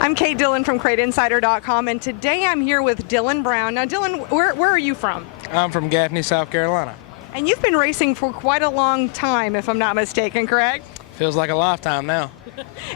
I'm Kate Dillon from CrateInsider.com, and today I'm here with Dillon Brown. Now, Dillon, where are you from? I'm from Gaffney, South Carolina. And you've been racing for quite a long time, if I'm not mistaken, correct? Feels like a lifetime now.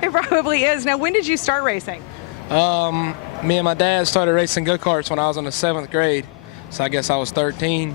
It probably is. Now, when did you start racing? Me and my dad started racing go-karts when I was in the 7th grade. So I guess I was 13,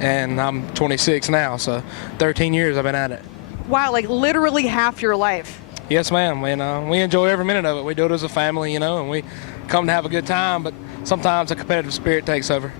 and I'm 26 now, so 13 years I've been at it. Wow, like literally half your life. Yes, ma'am. And we enjoy every minute of it. We do it as a family, and we come to have a good time, but sometimes a competitive spirit takes over.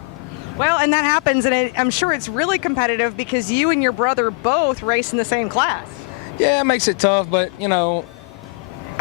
Well, and that happens, and I'm sure it's really competitive because you and your brother both race in the same class. Yeah, it makes it tough, but, I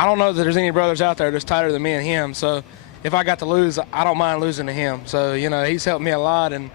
don't know that there's any brothers out there that's tighter than me and him, so if I got to lose, I don't mind losing to him. So, he's helped me a lot, and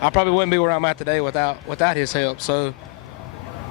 I probably wouldn't be where I'm at today without his help. So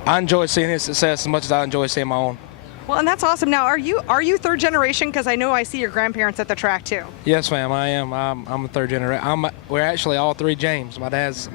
I enjoy seeing his success as much as I enjoy seeing my own. Well, and that's awesome. Now, are you third generation? Because I know I see your grandparents at the track too. Yes, ma'am, I am. I'm a third generation. We're actually all three James. My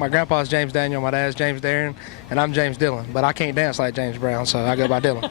grandpa's James Daniel, my dad's James Darren, and I'm James Dillon. But I can't dance like James Brown, so I go by Dillon.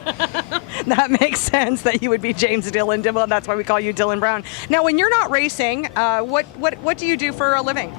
That makes sense that you would be James Dillon. That's why we call you Dillon Brown. Now, when you're not racing, what do you do for a living?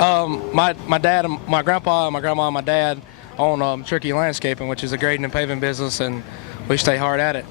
My dad, my grandpa, my grandma, and my dad own Turkey Landscaping, which is a grading and paving business, and we stay hard at it.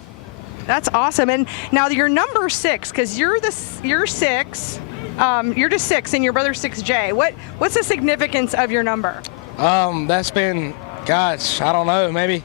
That's awesome. And now you're number 6, because you're 6. You're just 6, and your brother's 6J. What's the significance of your number? That's been, gosh, I don't know, maybe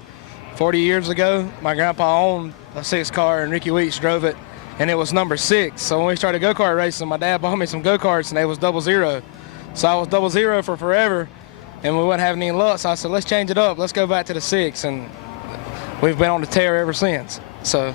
40 years ago. My grandpa owned a 6 car, and Ricky Weeks drove it, and it was number 6. So when we started go-kart racing, my dad bought me some go-karts, and they was 00. So I was 00 for forever, and we wasn't having any luck. So I said, let's change it up. Let's go back to the 6, and we've been on the tear ever since. So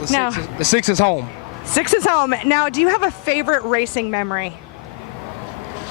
the 6 is home. 6 is home. Now, do you have a favorite racing memory?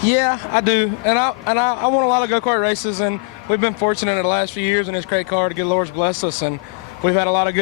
Yeah, I do, and I won a lot of go-kart races, and we've been fortunate in the last few years in this crate car. The good Lord's blessed us, and we've had a lot of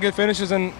good finishes, and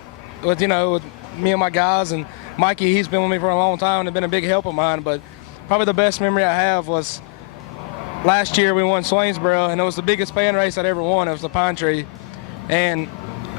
with me and my guys, and Mikey, he's been with me for a long time and been a big help of mine. But probably the best memory I have was last year we won Swainsboro, and it was the biggest fan race I'd ever won. It was the Pine Tree, and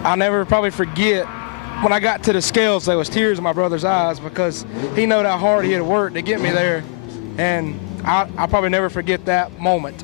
I'll never probably forget when I got to the scales, there was tears in my brother's eyes because he knew how hard he had worked to get me there, and I'll probably never forget that moment.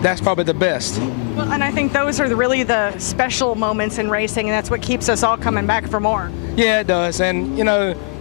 That's probably the best. Well, and I think those are really the special moments in racing, and that's what keeps us all coming back for more. Yeah, it does. And,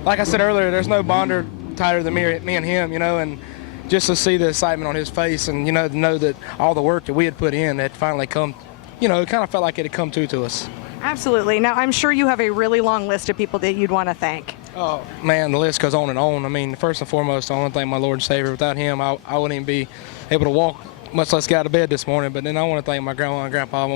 like I said earlier, there's no bonder tighter than me and him, and just to see the excitement on his face and, to know that all the work that we had put in had finally come, it kind of felt like it had come to us. Absolutely. Now, I'm sure you have a really long list of people that you'd want to thank. Oh, man, the list goes on and on. I mean, first and foremost, I want to thank my Lord and Savior. Without him, I wouldn't even be able to walk, much less get out of bed this morning. But then I want to thank my grandma and grandpa, my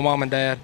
mom and dad.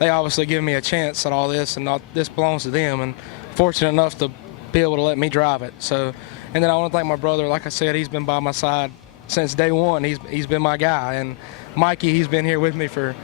They obviously give me a chance at all this, and this belongs to them, and fortunate enough to be able to let me drive it. So, and then I want to thank my brother. Like I said, he's been by my side since day one. He's been my guy. And Mikey, he's been here with me for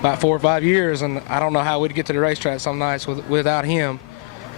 about 4 or 5 years, and I don't know how we'd get to the racetrack some nights without him.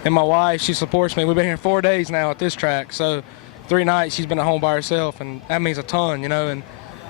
And my wife, she supports me. We've been here 4 days now at this track, so 3 nights she's been at home by herself, and that means a ton, and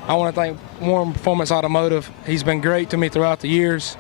I want to thank Warren Performance Automotive. He's been great to me throughout the years,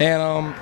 and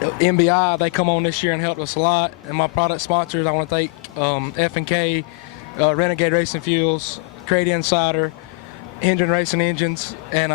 MBI, they come on this year and helped us a lot. And my product sponsors, I want to thank F&K, Renegade Racing Fuels, Crate Insider, Engine Racing Engines, and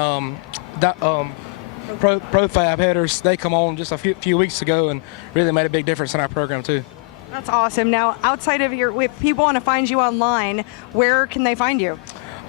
Profab headers. They come on just a few weeks ago and really made a big difference in our program too. That's awesome. Now, outside of if people want to find you online, where can they find you?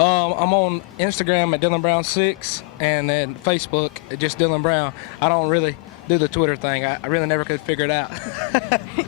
I'm on Instagram at Dillon Brown 6, and then Facebook at just Dillon Brown. I don't really do the Twitter thing. I really never could figure it out.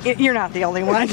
You're not the only one.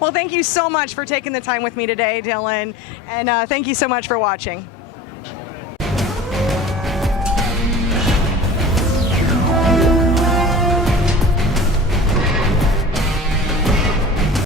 Well, thank you so much for taking the time with me today, Dillon, and thank you so much for watching.